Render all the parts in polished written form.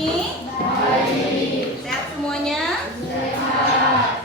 ini? Baik. Sehat semuanya? Sehat.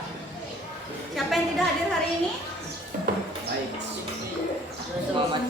Siapa yang tidak hadir hari ini? Baik. Muhammad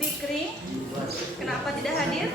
Fikri. Kenapa tidak hadir?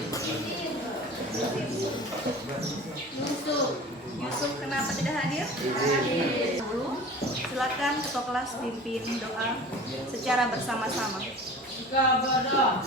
Yusuf kenapa tidak hadir? Dulu, silakan ketua kelas pimpin doa secara bersama-sama. Jika berdoa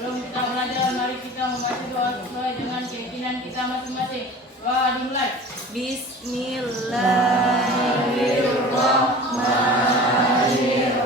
belum kita belajar, mari kita membaca doa sesuai dengan keyakinan kita masing-masing. Doa dimulai. Bismillahirrahmanirrahim.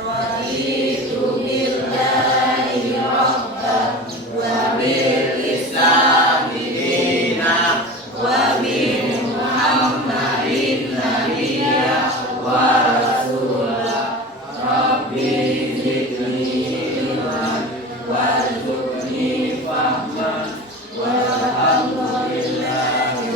Raditu billahi rabban wa bil islami dinan wa bi Muhammadin nabiyya wa rasulah. Rabbi zidni ilman warzuqni fahman walhamdulillahi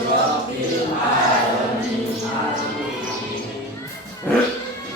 rabbil alamin.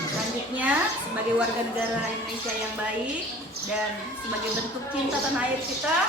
Selanjutnya, sebagai warga negara Indonesia yang baik dan sebagai bentuk cinta tanah air kita,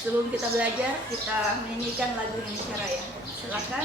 sebelum kita belajar, kita menyanyikan lagu Indonesia Raya. Silakan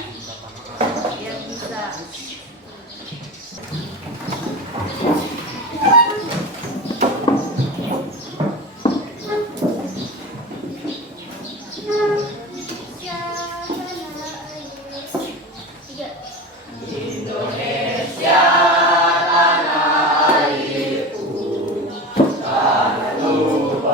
yang bisa.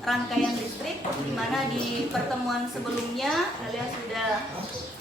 Rangkaian listrik, di mana di pertemuan sebelumnya kalian sudah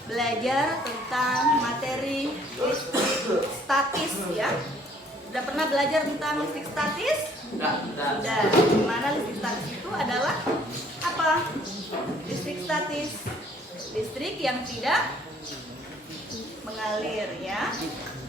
belajar tentang materi listrik statis ya. Sudah pernah belajar tentang listrik statis? Sudah. Di mana listrik statis itu adalah apa? Listrik statis, listrik yang tidak mengalir ya.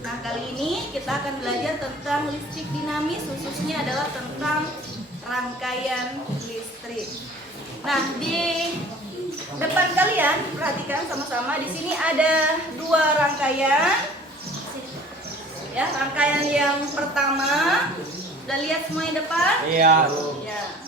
Nah, kali ini kita akan belajar tentang listrik dinamis, khususnya adalah tentang rangkaian listrik. Nah, di depan kalian perhatikan sama-sama, di sini ada dua rangkaian. Ya, rangkaian yang pertama, sudah lihat semua yang depan? Iya. Ya.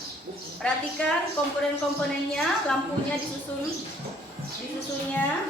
Perhatikan komponen-komponennya, lampunya disusunnya.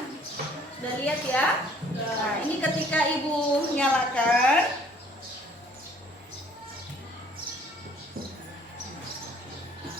Sudah lihat ya? Nah, ini ketika ibu nyalakan,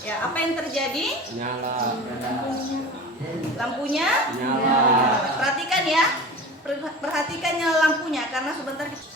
ya, apa yang terjadi? Nyala. Lampunya Nyala. Perhatikan ya. Perhatikan nyala lampunya karena sebentar kita...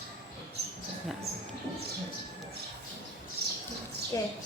Oke.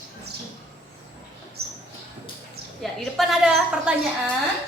Ya, di depan ada pertanyaan.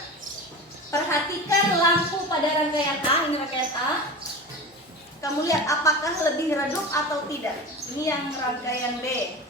Perhatikan lampu pada rangkaian A, ini rangkaian A. Kamu lihat apakah lebih redup atau tidak. Ini yang rangkaian B.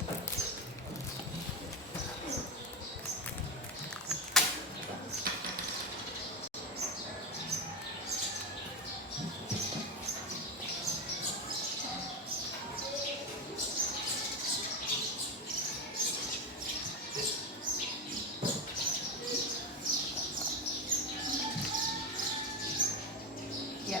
Ya.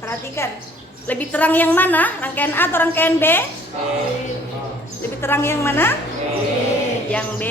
Perhatikan, lebih terang yang mana? Rangkaian A atau rangkaian B? Lebih terang yang mana? Yang B.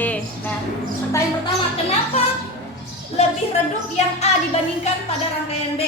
Nah, pertanyaan pertama, kenapa lebih redup yang A dibandingkan pada rangkaian B?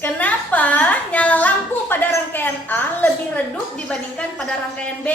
Kenapa nyala lampu pada rangkaian A lebih redup dibandingkan pada rangkaian B?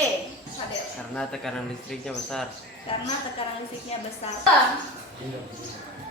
Adel. Karena tekanan listriknya besar. Karena tekanan listriknya besar.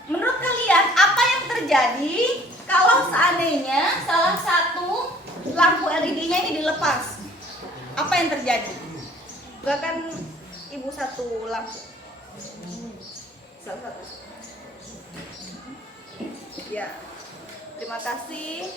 Menurut kalian apa yang terjadi kalau seandainya salah satu lampu LED-nya ini dilepas? Apa yang terjadi? Bahkan ibu satu lampu. Salah satu. Ya. Terima kasih.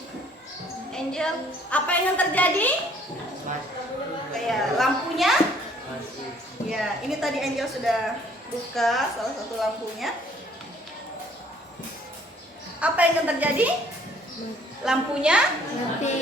Angel, apa yang terjadi? Kayak lampunya? Ya, ini tadi Angel sudah buka salah satu lampunya. Apa yang akan terjadi? Lampunya mati.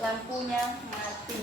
Lampunya mati.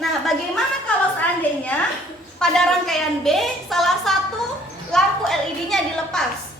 Nah, bagaimana kalau seandainya pada rangkaian B salah satu lampu LED-nya dilepas?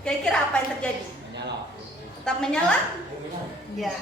Kira-kira apa yang terjadi? Tetap menyala? Ya.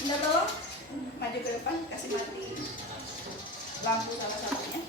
Minta tolong maju ke depan, kasih mati lampu salah satunya.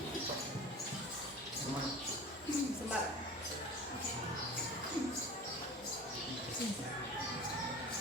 Sembarang.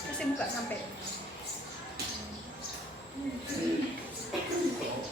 Kasih buka sampai.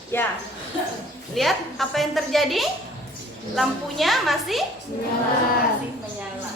Ya. Lihat apa yang terjadi? Lampunya masih menyala.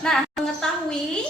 Nah, mengetahui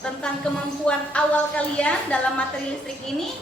tentang kemampuan awal kalian dalam materi listrik ini,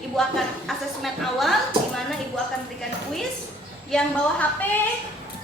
Ibu akan asesmen awal, di mana Ibu akan berikan kuis. Yang bawa HP,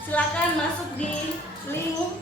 silakan masuk di link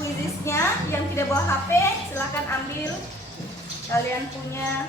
kuisnya. Yang tidak bawa HP, silakan ambil. Kalian punya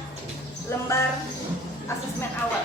lembar asesmen awal.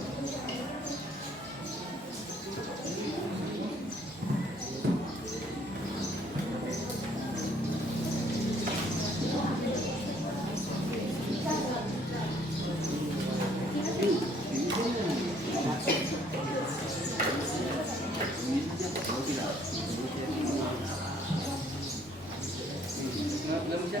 Belum bisa.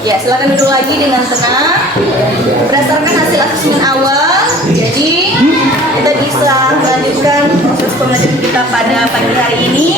Ya, silakan duduk lagi dengan tenang. Berdasarkan hasil asesmen awal, jadi kita bisa melanjutkan proses pembelajaran kita pada pagi hari ini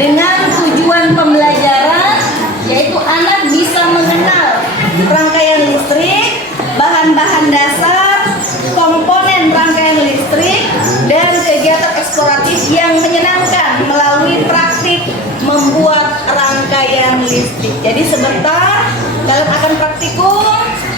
dengan tujuan pembelajaran, yaitu anak bisa mengenal rangkaian listrik, bahan-bahan dasar, komponen rangkaian listrik, dan kegiatan eksploratif yang menyenangkan melalui praktik membuat rangkaian listrik. Jadi sebentar kalian akan praktikum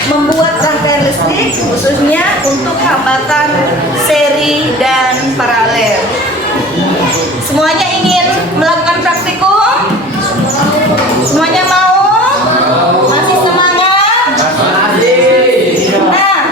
membuat rangkaian listrik, khususnya untuk hambatan seri dan paralel. Semuanya ingin melakukan praktikum? Semuanya mau? Masih semangat? Nah,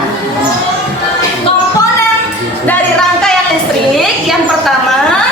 komponen dari rangkaian listrik yang pertama,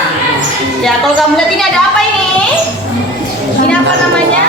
ya kalau kamu lihat ini ada apa ini? Ini apa namanya?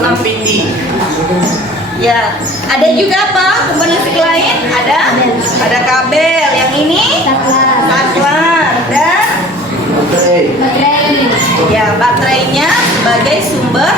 Lampu ini. Ya, ada juga apa? Komponen listrik lain? Ada kabel. Yang ini? Saklar. Dan ya, baterainya sebagai sumber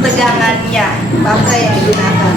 tegangannya. Baterai yang digunakan.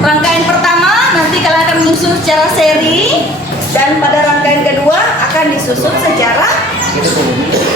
Rangkaian pertama nanti kalian akan menyusun secara seri, dan pada rangkaian kedua akan disusun secara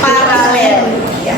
paralel. Ya.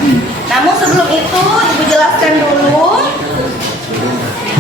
Namun sebelum itu Ibu jelaskan dulu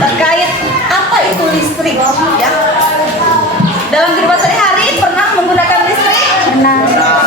terkait apa itu listrik. Ya. Dalam kehidupan sehari-hari pernah menggunakan listrik? Pernah.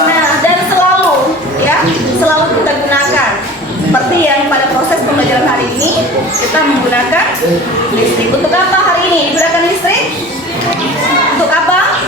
Nah, dan selalu kita gunakan. Seperti yang pada proses pembelajaran hari ini kita menggunakan listrik. Untuk apa hari ini digunakan listrik? Untuk apa?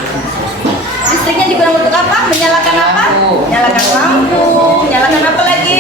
Listriknya digunakan untuk apa? Menyalakan apa? Menyalakan lampu. Menyalakan apa lagi?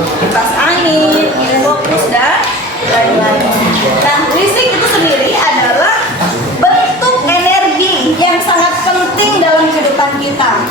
Kipas angin, fokus dan lain-lain. Nah, listrik itu sendiri adalah bentuk energi yang sangat penting dalam kehidupan kita.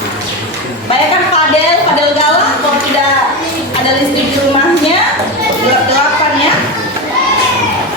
Bayangkan padel galak, kalau tidak ada listrik di rumahnya, gelap-gelapan ya.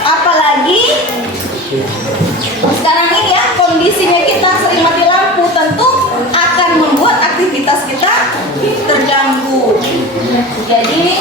Apalagi sekarang ini ya, kondisinya kita sering mati lampu, tentu akan membuat aktivitas kita terganggu. Jadi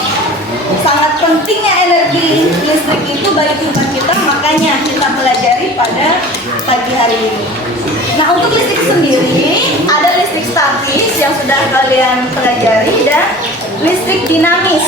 sangat pentingnya energi listrik itu bagi kehidupan kita, makanya kita pelajari pada pagi hari ini. Nah, untuk listrik sendiri ada listrik statis yang sudah kalian pelajari dan listrik dinamis.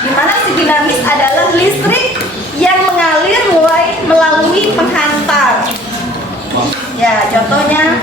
Di mana listrik dinamis adalah listrik yang mengalir mulai melalui penghantar. Ya, contohnya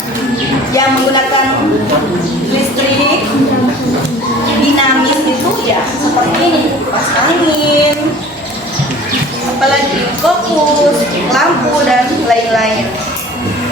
yang menggunakan listrik dinamis itu ya seperti ini, kipas angin, apalagi fokus, lampu dan lain-lain.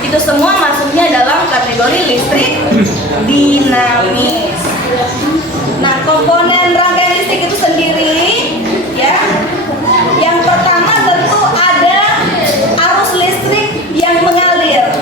Itu semua masuknya dalam kategori listrik dinamis. Nah, komponen rangkaian listrik itu sendiri ya, yang pertama tentu ada arus listrik yang mengalir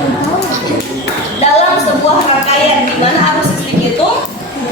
dalam sebuah rangkaian, di mana arus listrik itu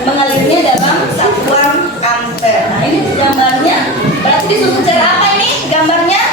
mengalirnya dalam satuan ampere. Nah, ini gambarnya. Berarti disusun secara apa ini gambarnya?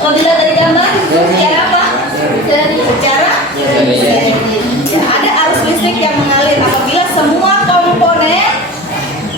Kalau dilihat dari gambar, secara apa? Secara ya, ada arus listrik yang mengalir apabila semua komponen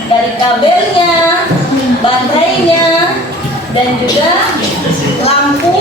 dari kabelnya, baterainya, dan juga lampu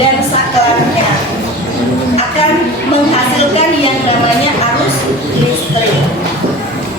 dan saklarnya akan menghasilkan yang namanya arus listrik.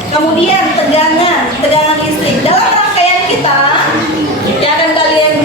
Kemudian tegangan listrik dalam rangkaian kita yang akan kalian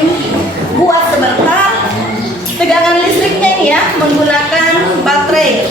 buat sebentar. Tegangan listriknya ini ya menggunakan baterai.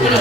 Ini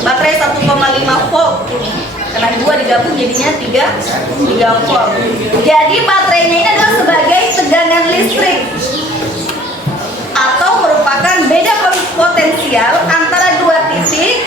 baterai 1,5 volt ini. Karena 2 digabung jadinya 3 volt. Jadi baterainya ini adalah sebagai tegangan listrik atau merupakan beda potensial antara dua titik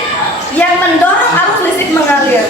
yang mendorong arus listrik mengalir.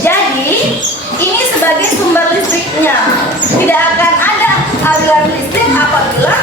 Jadi ini sebagai sumber listriknya. Tidak akan ada aliran listrik apabila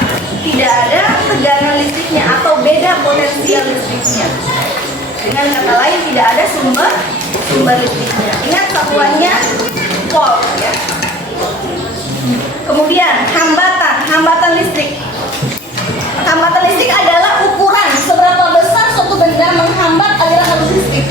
tidak ada tegangan listriknya atau beda potensial listriknya. Dengan kata lain, tidak ada sumber listriknya. Ingat satuannya volt ya. Kemudian hambatan listrik. Hambatan listrik adalah ukuran seberapa besar suatu benda menghambat aliran arus listrik.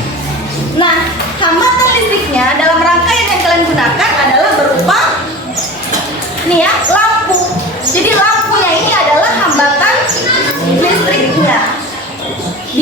Nah, hambatan listriknya dalam rangkaian yang kalian gunakan adalah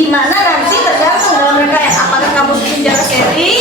di mana nanti tergantung dalam rangkaian apakah kamu susun secara seri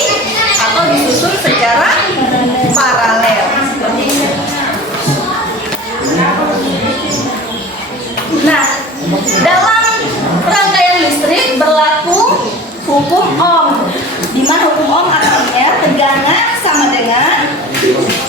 atau disusun secara paralel seperti ini. Nah, dalam rangkaian listrik berlaku hukum Ohm, di mana hukum Ohm artinya tegangan sama dengan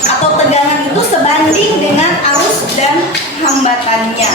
atau tegangan itu sebanding dengan arus dan hambatannya,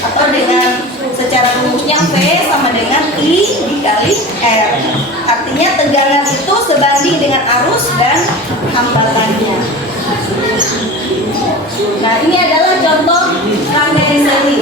atau dengan secara rumusnya V sama dengan I dikali R. Artinya tegangan itu sebanding dengan arus dan hambatannya. Nah, ini adalah contoh rangkaian seri.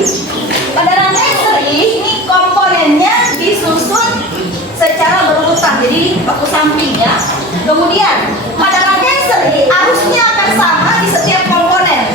Pada rangkaian seri ini komponennya disusun secara berurutan, jadi baku samping ya. Kemudian pada rangkaian seri arusnya akan sama di setiap komponen.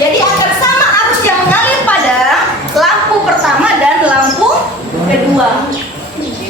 Jadi akan sama arus yang mengalir pada lampu pertama dan lampu kedua.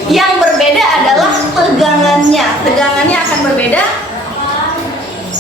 Yang berbeda adalah tegangannya. Tegangannya akan berbeda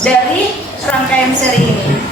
dari rangkaian seri ini.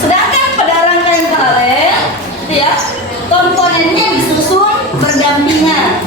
Sedangkan pada rangkaian paralel, ya, komponennya disusun berdampingan.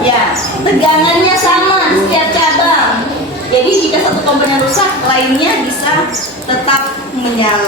Ya, tegangannya sama di setiap cabang. Jadi jika satu komponen rusak, lainnya bisa tetap menyala.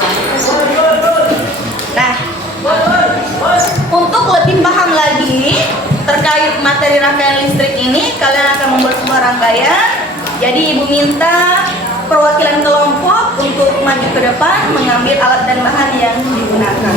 Nah, untuk lebih paham lagi terkait materi rangkaian listrik ini, kalian akan membuat sebuah rangkaian. Jadi ibu minta perwakilan kelompok untuk maju ke depan mengambil alat dan bahan yang digunakan.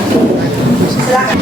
Silakan.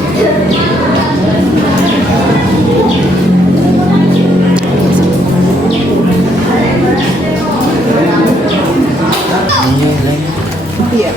Iya.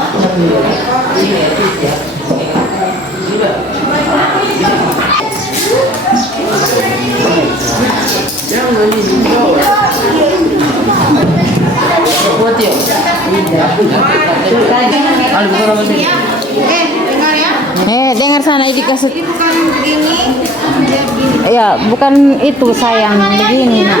Dengar sana dikasih. Bukan begini, dia begini. Ya, bukan itu sayang, begini nak.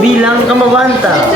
Bilang kamu bantah.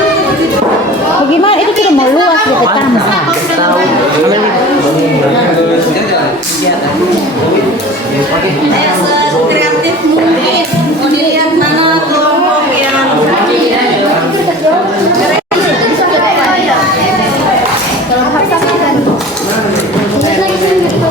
Bagaimana itu tidak mau luas di pertama. Tahu. Saya sekreatif mungkin. Mau dilihat mana kelompok yang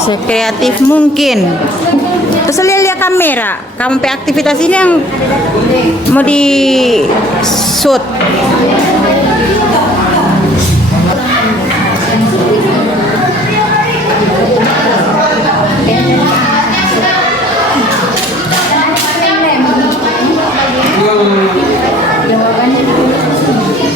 sekreatif mungkin. Terus lihat kamera, kamu aktivitas ini yang mau di shoot.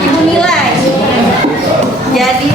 Ibu nilai. Jadi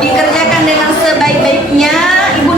dikerjakan dengan sebaik-baiknya. Ibu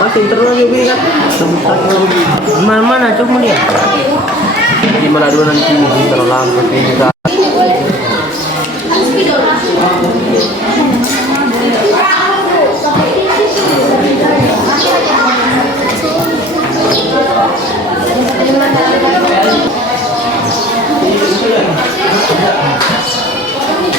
Masih terus juga kan? Mana coba lihat? Di mana dua nanti terlalu lama juga.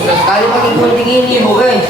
Sekali pakai gunting ini, Bu, guys.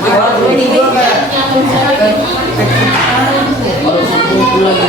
Kalau ini juga kalau 10 lagi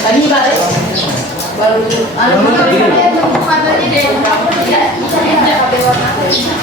tadi balik baru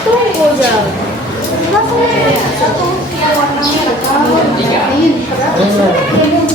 tunggu jam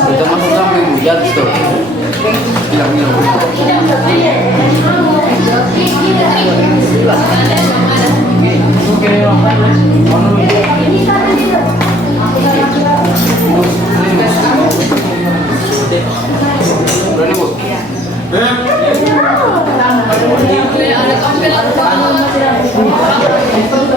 kita masuk sampai hujan tuh berani, Bu?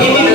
Ini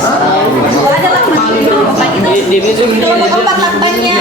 Ada lah kelompok itu. Kelompok 4 lakbannya.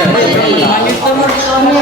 Kelompok ketiga.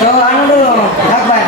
Coba anu dulu, lakban.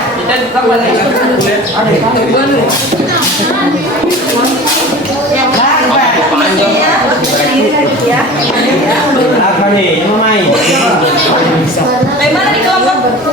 Bagaimana di kelompok empat?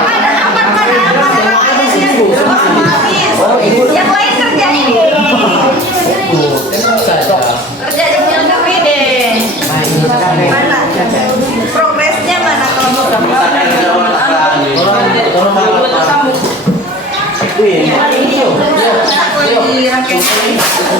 Ada empat mana? Yang lain kerja ini. Kerja yang berbeda. Mana? Progresnya mana kelompok empat?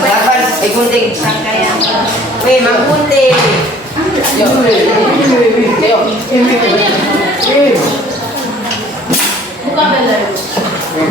Lakban, gunting. Rangkaian. Weh, mang gunting. Bukan benar. Yang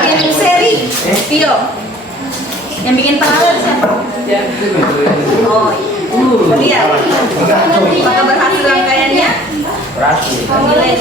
bikin seri video. Yang bikin paralel siapa? Oh iya. Apakah berhasil rangkaiannya? Berhasil. Nilai.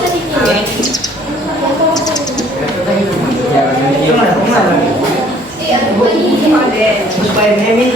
Oke. Supaya memi.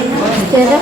Jadi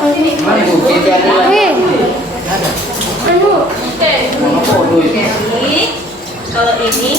kalau ini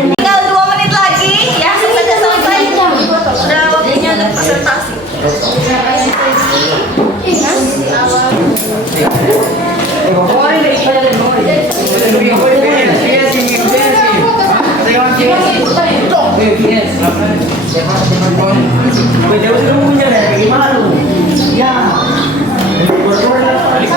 tinggal 2 menit lagi ya, selesai. Sudah waktunya untuk presentasi.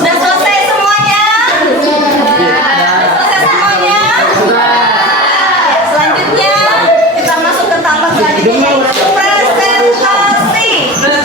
Sudah selesai semuanya? Selesai semuanya? Selanjutnya kita masuk ke tahapan selanjutnya yaitu presentasi.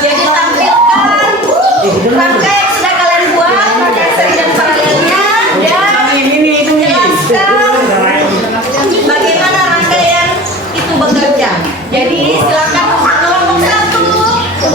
Jadi tampilkan rangkaian yang sudah kalian buat, rangkaian seri dan paralelnya, dan jelaskan bagaimana rangkaian itu bekerja. Jadi silakan kelompok 1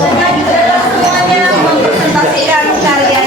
dan semuanya mempresentasikan karya.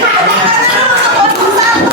Kelompok 1.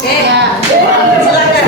Oke, silakan.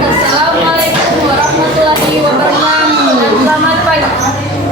Assalamualaikum warahmatullahi wabarakatuh. Selamat pagi.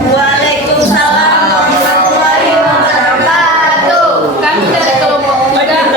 Waalaikumsalam warahmatullahi wabarakatuh. Kami dari kelompok 3 mempresentasikan kerja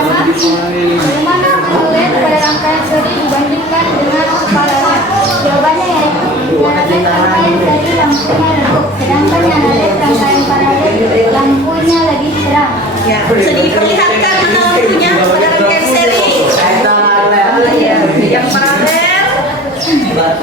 kami. Bagaimana melihat pada rangkaian seri dibandingkan dengan paralel? Jawabannya yaitu yang rangkaian seri lampunya redup, sedangkan yang rangkaian paralel lampunya lebih terang. Ya, bisa diperlihatkan mana lampunya pada rangkaian seri? Yang paralel.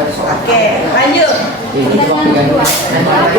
Oke, lanjut. Pertanyaan kedua, apa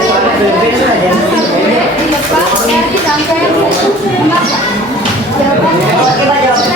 yang dilepas dari rangkaian seri memaksa? Jawabannya apabila dilepas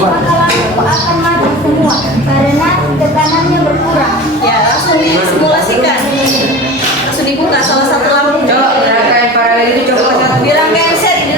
maka lampu akan mati semua karena tekanannya berkurang. Ya, langsung disimulasikan. Langsung dibuka salah satu lampu. Coba rangkaian paralel itu coba. Di rangkaian seri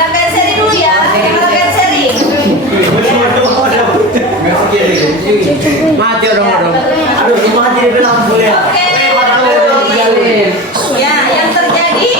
dulu ya. Yang rangkaian seri. Mati orang. Aduh, mati di lampu ya. Oke. Ya, yang terjadi.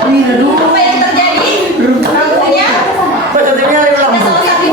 Apa yang terjadi? Lampunya. Ada salah satu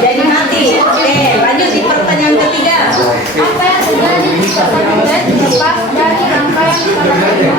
jadi mati. Oke, lanjut di pertanyaan ketiga. Apa yang terjadi jika paralel dilepas dari rangkaian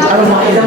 paralel?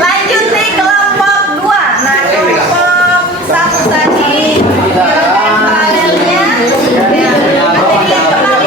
Lanjut nih kelompok 2. Nah, kelompok 1 tadi rangkaian paralelnya. Ya, nanti dilihat kembali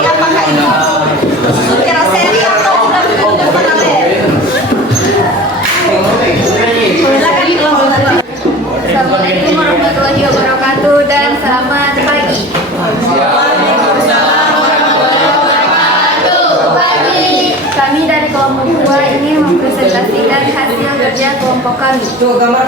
mempresentasikan hasil kerja kelompok kami.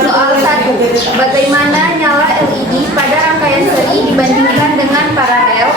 Soal 1. Bagaimana nyala LED pada rangkaian seri dibandingkan dengan paralel?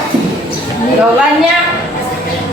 Jawabannya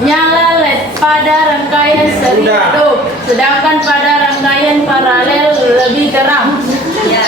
nyala LED pada rangkaian seri redup, sedangkan pada rangkaian paralel lebih terang. Ya.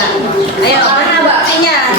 Ayo, mana buktinya?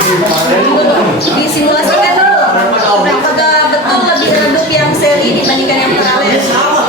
Disimulasikan dulu. Apakah betul lebih redup yang seri dibandingkan yang paralel?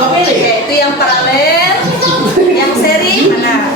Oke, itu yang paralel. Yang seri mana?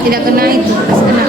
Tidak kena itu, harus kena.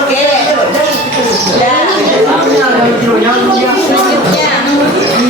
Oke. Dan selanjutnya.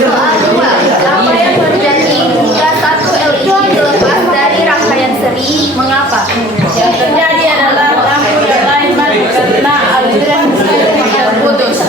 Soal 2. Apa yang terjadi jika satu LED dilepas dari rangkaian seri? Mengapa? Yang terjadi adalah lampu yang lain mati karena aliran listrik terputus.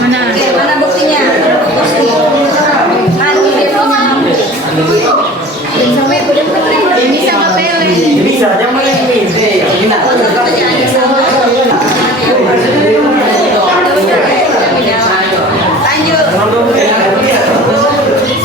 Mana? Oke, mana buktinya? Nanti dia punya lampu. Sampai bisa ngapelin. Bisa aja main ini. Pertanyaannya sama. Lanjut.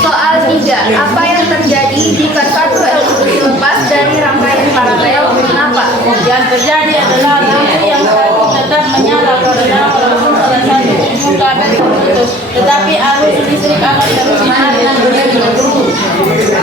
Soal 3. Apa yang terjadi jika satu LED dilepas dari rangkaian paralel? Mengapa? Yang terjadi adalah lampu yang satu tetap menyala karena walaupun salah satu ujung kabel terputus, tetapi arus listrik akan terus mengalir.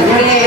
Oke.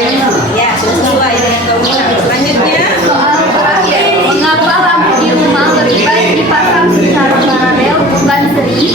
Ya, sesuai dengan keumuman. Selanjutnya. Soal terakhir. Mengapa lampu di rumah lebih baik dipasang secara paralel bukan seri?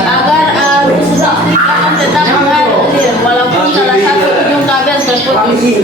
Agar arus listrik akan tetap mengalir walaupun salah satu ujung kabel terputus.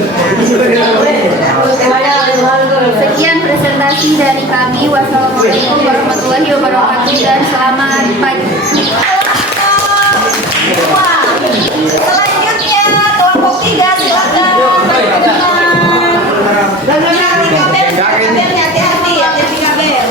Sekian presentasi dari kami. Wassalamualaikum warahmatullahi wabarakatuh dan selamat pagi. Selanjutnya kelompok 3 silakan. Kabelnya hati-hati, hati-hati kabel.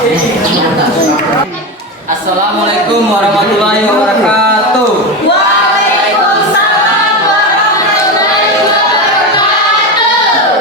Assalamualaikum warahmatullahi wabarakatuh. Waalaikumsalam warahmatullahi wabarakatuh.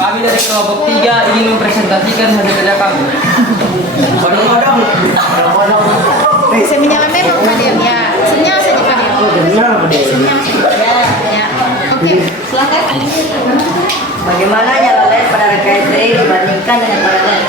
Kami dari kelompok 3 ingin mempresentasikan hasil kerja kami. Bisa menyala memang kalian ya. Senyal saja kalian. Ya. Oke. Silakan. Bagaimana nyala LED pada rangkaian seri dibandingkan dengan paralel?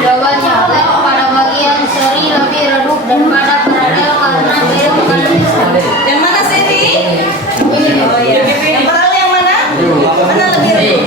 Jawabannya LED pada bagian seri lebih redup daripada paralel karena dia bukan listrik. Yang mana seri? Oh iya. Yang paralel yang mana? Mana lebih redup?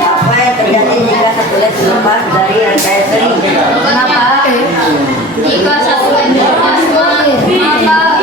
Apa yang terjadi jika satu LED dilepas dari rangkaian seri? Mengapa? Jika satu LED dilepas, maka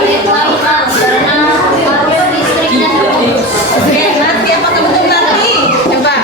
LED lainnya karena arus listriknya terputus. Oke, nanti apakah betul nanti?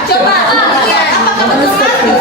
Coba. Ya, apakah betul nanti?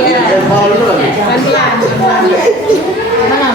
Ya. Pelan-pelan. Mana?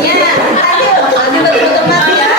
Ya, tadi betul nanti ya.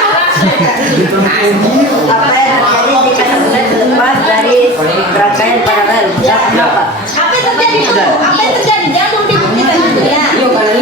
Apa yang terjadi jika satu LED dilepas dari rangkaian paralel? Kenapa? Apa yang terjadi tuh? Apa yang terjadi? Jangan dibuktikan dulu ya.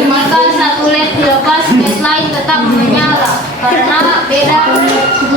Maka satu LED dilepas, LED lain tetap menyala karena beda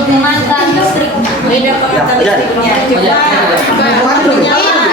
pemantar listrik. Beda pengatur listriknya. Coba. Menyala.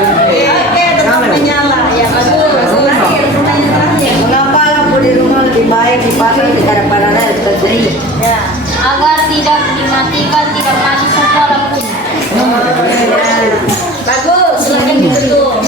Oke, tetap menyala. Ya, bagus. Terakhir, pertanyaan terakhir. Mengapa lampu di rumah lebih baik dipasang secara paralel bukan seri? Ya. Agar tidak dimatikan, tidak mati semua lampunya. Bagus, silakan ditutup.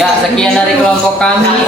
Ya, sekian dari kelompok kami.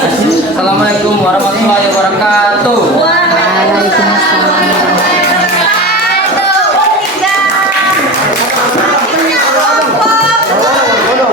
Assalamualaikum warahmatullahi wabarakatuh. Waalaikumsalam.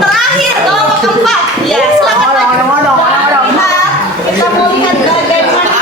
Terakhir, kelompok keempat. Ya, selamat kita mau lihat bagaimana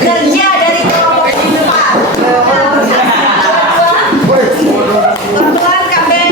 kerja dari kelompok keempat. Kebetulan kabel.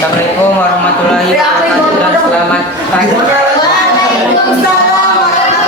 Assalamualaikum warahmatullahi wabarakatuh dan selamat pagi. Waalaikumsalam warahmatullahi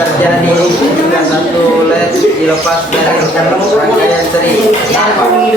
Terjadi hingga satu LED dilepas dari rangkaian seri.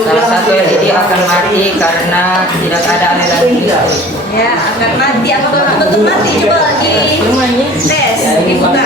Salah satu LED akan mati karena tidak ada aliran listrik. Ya, akan mati. Apakah betul mati? Coba di tes, dibuka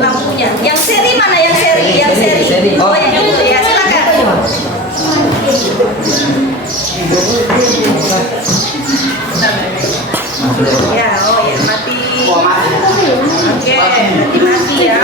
lampunya. Yang seri mana? Yang seri. Oh, yang itu ya. Silakan. Ya, oh ya mati. Oke, berarti mati ya.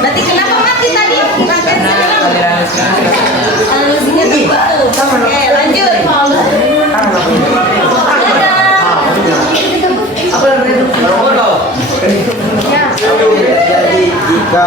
Berarti kenapa mati tadi? Rangkaian seri. Alirannya terputus. Oke, lanjut. Jadi jika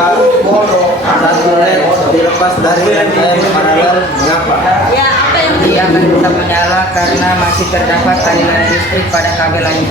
satu LED dilepas dari rangkaian paralel, mengapa? Ya, apa yang Dia akan tetap menyala karena masih terdapat aliran listrik pada kabel lain.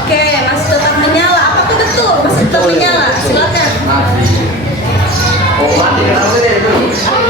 Oke, masih tetap menyala. Apakah betul? Masih tetap menyala. Silakan.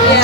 Ya.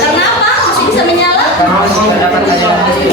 Karena apa? Masih bisa menyala? Karena masih terdapat aliran listrik.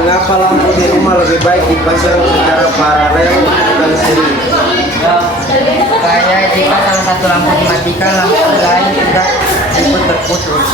Mengapa lampu di rumah lebih baik dipasang secara paralel dan seri? Supaya jika salah satu lampu dimatikan, lampu lain juga ikut terputus.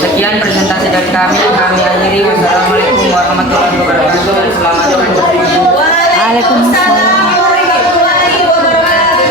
Sekian presentasi dari kami akhiri. Wassalamualaikum warahmatullahi wabarakatuh. Selamat menikmati. Waalaikumsalam warahmatullahi wabarakatuh.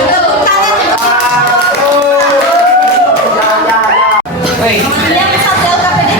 Yang satu LKPD.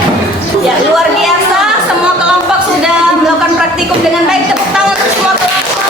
Ya, luar biasa. Semua kelompok sudah melakukan praktikum dengan baik. Tepuk tangan untuk semua kelompok.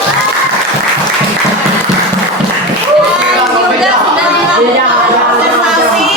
Dan juga sudah melakukan presentasi.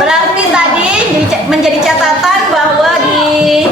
Berarti tadi menjadi catatan bahwa di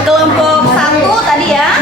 kelompok 1 tadi ya,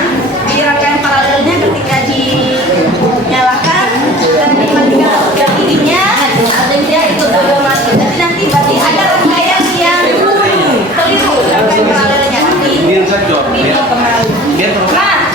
di rangkaian paralelnya ketika dinyalakan dan dimatikan jadinya dia itu sudah mati. Jadi nanti berarti ada rangkaian yang keliru rangkaian paralelnya nanti dihitung kembali. Nah,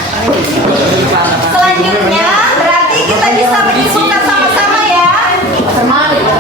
selanjutnya berarti kita bisa menyimpulkan sama-sama ya.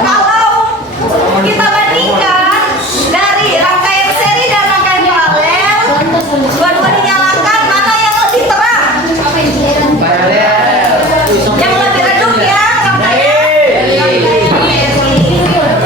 Kalau kita bandingkan dari rangkaian seri dan rangkaian paralel, dua-dua dinyalakan, mana yang lebih terang? Yang lebih redup ya rangkaian.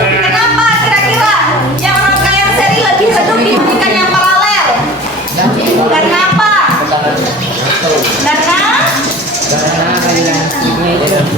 Kenapa kira-kira yang rangkaian seri lebih redup dibandingkan yang paralel? Karena apa?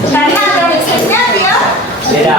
Karena aliran listriknya dia Beda.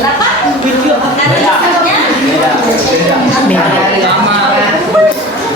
berapa? Karena listriknya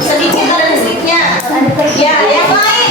sedikit ada listriknya. Ya, yang lain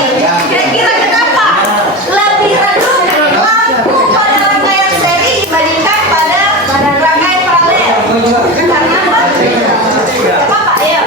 kira-kira kenapa lebih redup lampu pada rangkaian seri dibandingkan pada rangkaian paralel? Karena apa? Apa Pak? Ayo.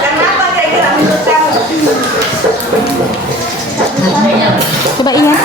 Karena apa kira-kira menurut kamu? Coba ingat.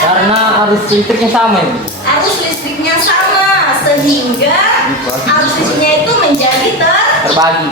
Karena arus listriknya sama. Arus listriknya sama sehingga arus listriknya itu menjadi terbagi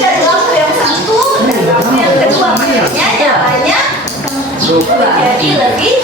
dari lampu yang satu dan lampu yang kedua, makanya nyalanya jadi lebih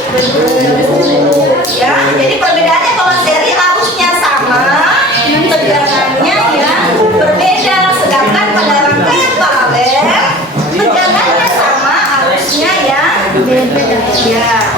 ya. Jadi perbedaannya kalau seri arusnya sama, tegangannya yang berbeda, sedangkan pada rangkaian paralel tegangannya sama, arusnya yang berbeda ya.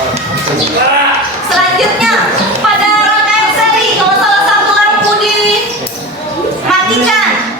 Selanjutnya pada rangkaian seri, kalau salah satu lampu dimatikan,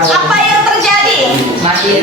apa yang terjadi? Mati.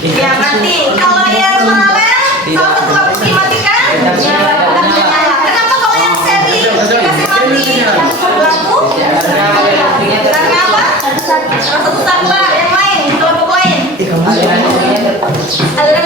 Ya mati. Kalau yang paralel, salah satu lampu dimatikan, kenapa kalau yang seri dikasih mati lampu? Karena apa? Salah satu tambah yang lain, kelompok lain. Aliran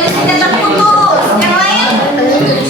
listriknya terputus. Yang lain?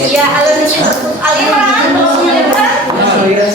Ya aliran listrik terputus. Aliran.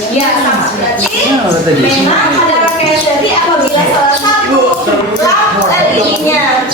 Ya sama. Berarti memang ada rangkaian seri apabila salah satu lampu LED-nya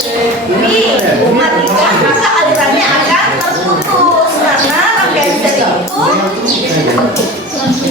dimatikan, maka alirannya akan terputus karena rangkaian seri itu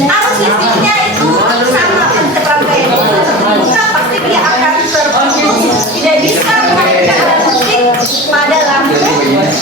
arus listriknya itu sama dengan rangkaian itu, maka pasti dia akan terputus, tidak bisa mengalirkan arus listrik pada lampu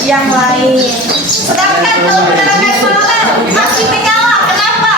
yang lain. Sedangkan kalau pada rangkaian paralel masih menyala, kenapa?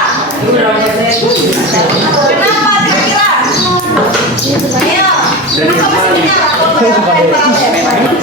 Kenapa kira-kira? Ayo, kenapa masih menyala kalau pada rangkaian paralel?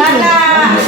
Karena arus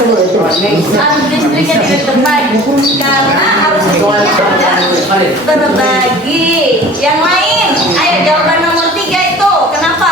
listriknya tidak terbagi, karena arus listriknya tidak terbagi. Yang lain, ayo jawaban nomor 3 itu kenapa?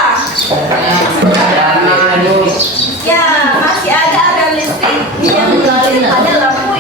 Ya, masih ada aliran listrik yang mengalir pada lampu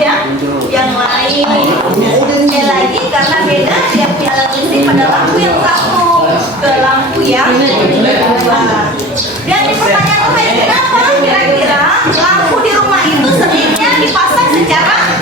yang lain. Sekali lagi karena beda yang aliran listrik pada lampu yang satu ke lampu yang kedua. Dan di pertanyaan lain, kenapa kira-kira lampu di rumah itu seringnya dipasang secara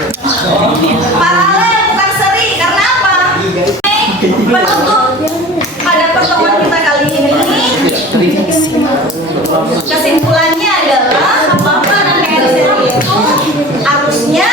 paralel bukan seri? Karena apa? Penutup pada pertemuan kita kali ini, kesimpulannya adalah bahwa rangkaian seri itu arusnya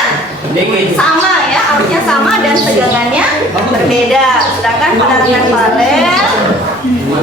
sama ya, arusnya sama dan tegangannya berbeda. Sedangkan pada rangkaian paralel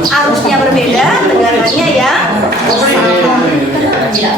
arusnya berbeda, tegangannya yang sama.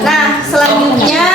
Nah, selanjutnya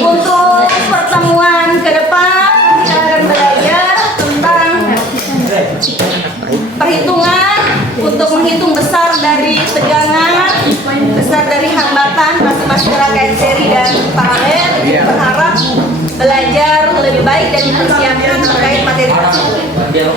untuk pertemuan ke depan kita akan belajar tentang perhitungan untuk menghitung besar dari tegangan, besar dari hambatan masing-masing rangkaian seri dan paralel. Kita berharap belajar lebih baik dan mempersiapkan terkait materi tersebut.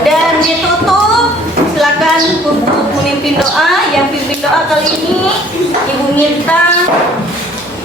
Dan ditutup, silakan untuk memimpin doa. Yang pimpin doa kali ini Ibu Mirta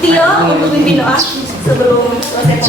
Tio untuk pimpin doa sebelum selesai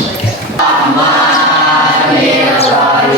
pembelajaran.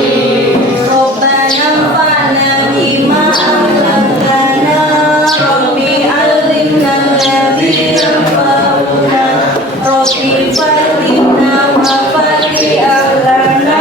Robbana fa'na bima 'allamtana, Rabbi 'allimna alladhi yanfa'una, Rabbi fa'allimna wa fa'li ahlana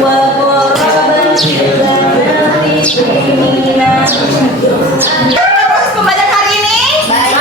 wa qurraban lana fi dinina. Proses pembelajaran hari ini baik.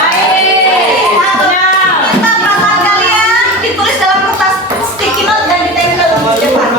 Kita perasaan kalian ditulis dalam kertas sticky note dan ditempel di depan.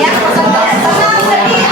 Ya, perasaan kalian senang, sedih,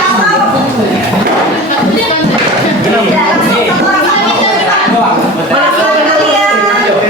atau perasaan kalian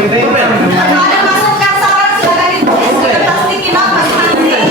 kalau ada masukan saran silakan ditulis di kertas sticky note masing-masing,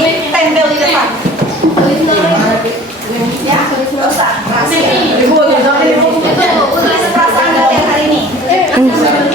ditempel di depan. Ya, nggak usah. Tulis perasaan kalian hari ini. Assalamualaikum.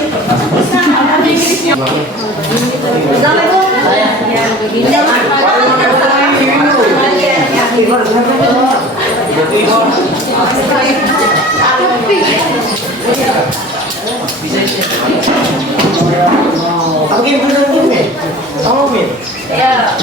Ya.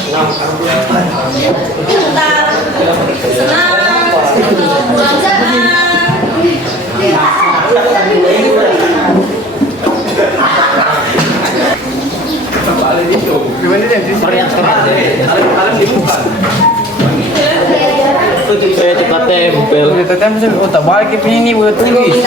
Bentar. Senang. Pulang senang. Saya cepat tempel. Kita kan bisa otak balik ini buat tulis.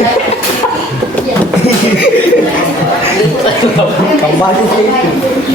Kembali sih.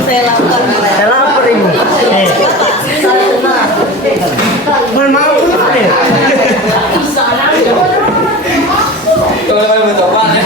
Saya lapar. Saya lapar ini. Mau nih. Kalau mau mencoba ya.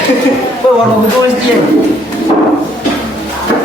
Warna betul dia.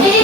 Yang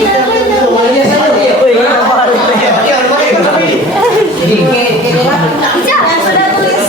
sudah tulis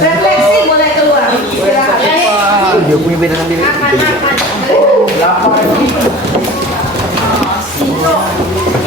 refleksi boleh keluar. Dia punya beda sendiri.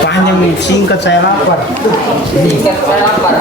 Panjang nih, singkat saya lapar. Singkat saya lapar.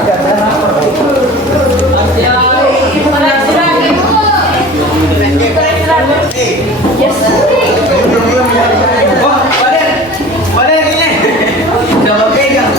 Badan ini. Jangan pegang.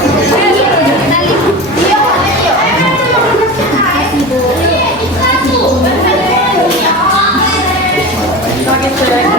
Berapa?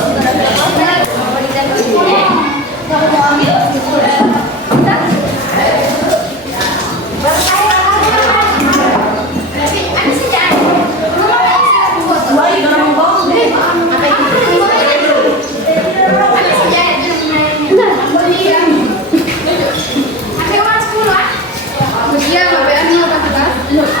Minum.